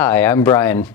Hi, I'm Brian.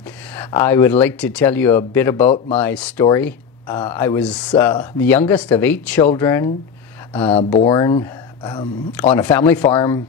I would like to tell you a bit about my story. I was the youngest of 8 children, born on a family farm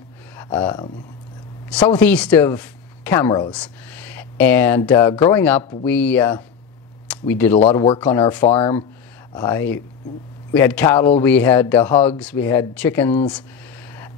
southeast of Camrose. And growing up, we did a lot of work on our farm. We had cattle, we had hogs, we had chickens.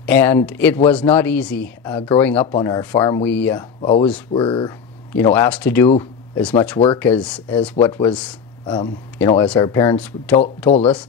And it was not easy growing up on our farm. We always were, asked to do as much work as what was, as our parents told us.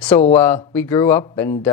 So we grew up, and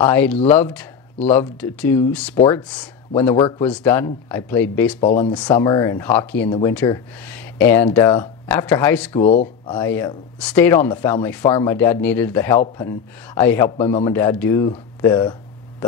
I loved to do sports when the work was done. I played baseball in the summer and hockey in the winter. And after high school, I stayed on the family farm. My dad needed the help, and I helped my mom and dad do the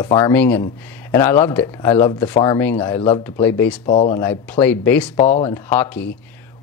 farming, and I loved it. I loved the farming. I loved to play baseball, and I played baseball and hockey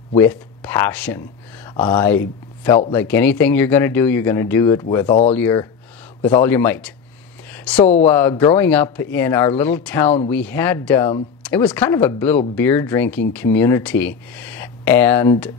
with passion. I felt like anything you're going to do it with all your might. So growing up in our little town, we had it was kind of a little beer drinking community, and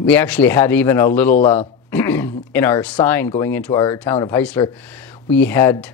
we actually had even a little in our sign going into our town of Heisler, we had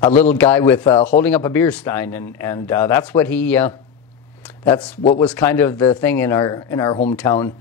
a little guy with holding up a beer stein, and that's what was kind of the thing in our hometown.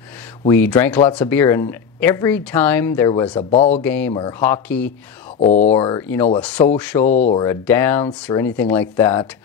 We drank lots of beer, and every time there was a ball game or hockey or a social or a dance or anything like that,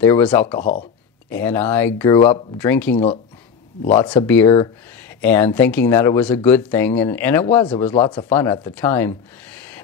there was alcohol. And I grew up drinking lots of beer and thinking that it was a good thing, and it was lots of fun at the time.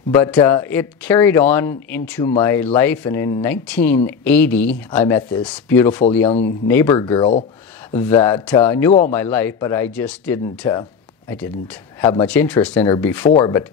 But it carried on into my life, and in 1980, I met this beautiful young neighbor girl that I knew all my life, but I just didn't have much interest in her before. But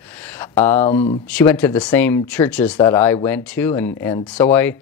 she went to the same churches that I went to, and so I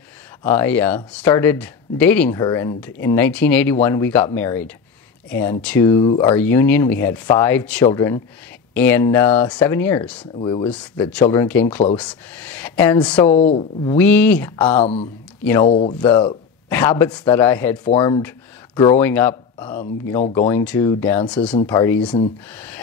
started dating her, and in 1981, we got married. And to our union, we had 5 children. In 7 years, the children came close, and so we, the habits that I had formed growing up, going to dances and parties, and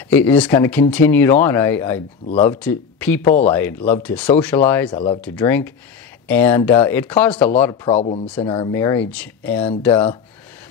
it just kind of continued on. I loved people, I loved to socialize, I loved to drink, and it caused a lot of problems in our marriage. And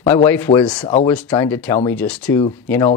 my wife was always trying to tell me just to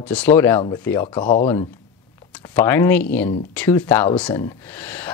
slow down with the alcohol. And finally, in 2000,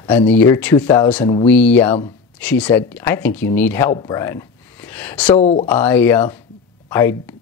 in the year 2000, she said, "I think you need help, Brian." So I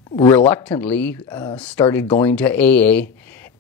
reluctantly started going to AA,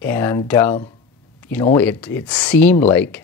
and it seemed like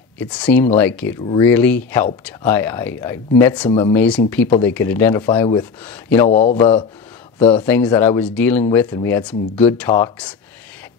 it really helped. I met some amazing people. They could identify with all the things that I was dealing with, and we had some good talks.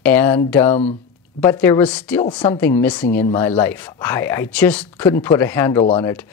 And but there was still something missing in my life. I just couldn't put a handle on it.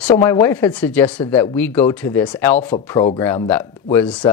So my wife had suggested that we go to this Alpha program that was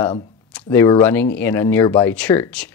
they were running in a nearby church.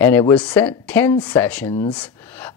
And it was 10 sessions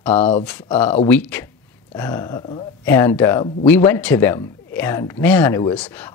of a week. And we went to them. And man,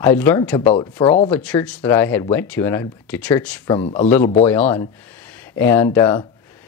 I learned about, for all the church that I had went to, and I went to church from a little boy on, and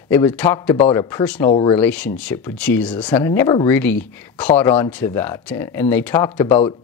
it was talked about a personal relationship with Jesus, and I never really caught on to that. And they talked about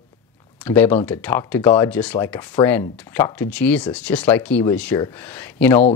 being able to talk to God just like a friend, talk to Jesus just like he was your,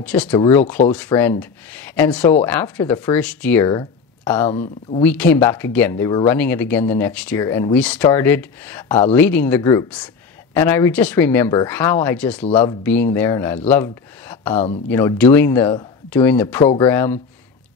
just a real close friend. And so after the first year, we came back again. They were running it again the next year, and we started leading the groups. And I just remember how I just loved being there, and I loved, doing the program.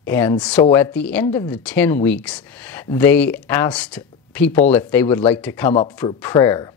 And so at the end of the 10 weeks, they asked people if they would like to come up for prayer.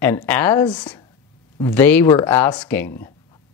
And as they were asking,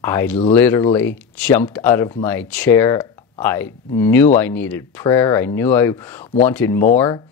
I literally jumped out of my chair. I knew I needed prayer. I knew I wanted more.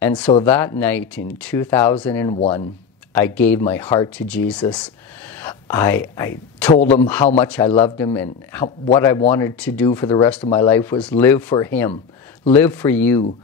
And so that night in 2001, I gave my heart to Jesus. I told him how much I loved him, and what I wanted to do for the rest of my life was live for him, live for you.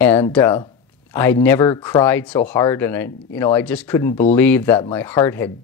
And I never cried so hard, and I just couldn't believe that my heart had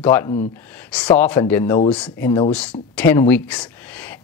gotten softened in those 10 weeks.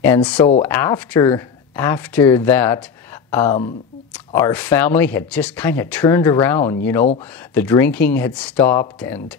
And so after that, our family had just kind of turned around. The drinking had stopped, and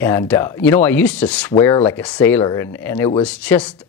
I used to swear like a sailor, and it was just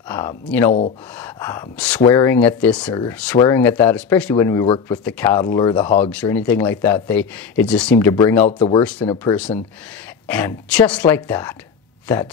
swearing at this or swearing at that, especially when we worked with the cattle or the hogs or anything like that. It just seemed to bring out the worst in a person. And just like that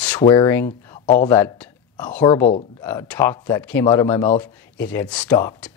swearing, all that horrible talk that came out of my mouth, it had stopped.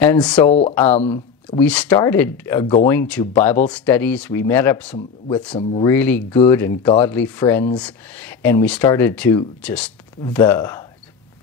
And so we started going to Bible studies. We met up with some really good and godly friends, and we started to just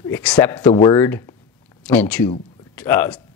accept the Word and to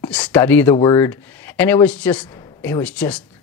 study the Word. And it was just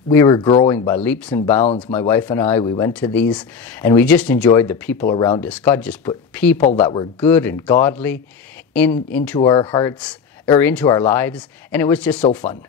we were growing by leaps and bounds. My wife and I, we went to these, and we just enjoyed the people around us. God just put people that were good and godly into our hearts, or into our lives, and it was just so fun.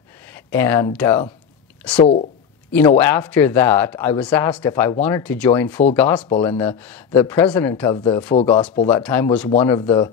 And so after that, I was asked if I wanted to join Full Gospel, and the president of the Full Gospel that time was one of the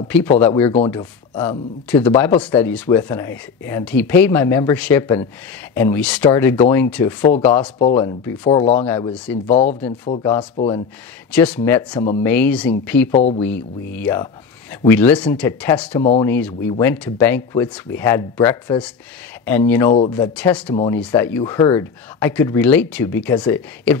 people that we were going to the Bible studies with, and he paid my membership, and we started going to Full Gospel, and before long I was involved in Full Gospel and just met some amazing people. We listened to testimonies, we went to banquets, we had breakfast, and the testimonies that you heard, I could relate to, because it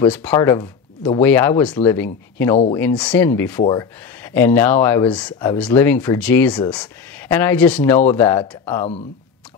was part of the way I was living, in sin before. And now I was living for Jesus. And I just know that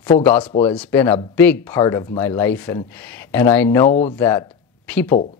Full Gospel has been a big part of my life, and I know that people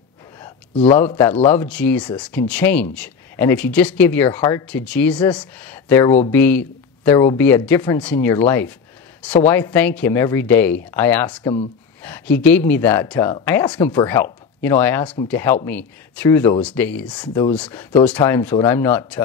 that love Jesus can change. And if you just give your heart to Jesus, there will be a difference in your life. So I thank Him every day. I ask Him, He gave me that, I ask Him for help. I ask Him to help me through those days, those times when I'm not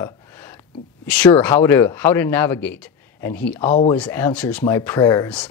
sure how to navigate. And He always answers my prayers.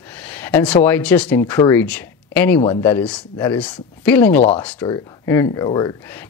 And so I just encourage anyone that is feeling lost or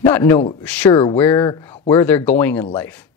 not sure where they're going in life,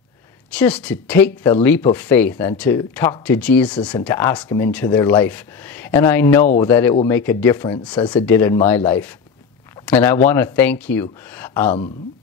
just to take the leap of faith and to talk to Jesus and to ask Him into their life. And I know that it will make a difference, as it did in my life. And I want to thank you,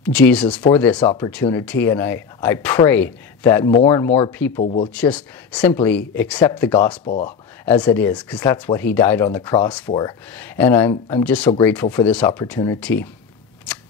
Jesus, for this opportunity, and I pray that more and more people will just simply accept the gospel as it is, because that's what He died on the cross for. And I'm just so grateful for this opportunity.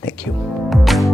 Thank you.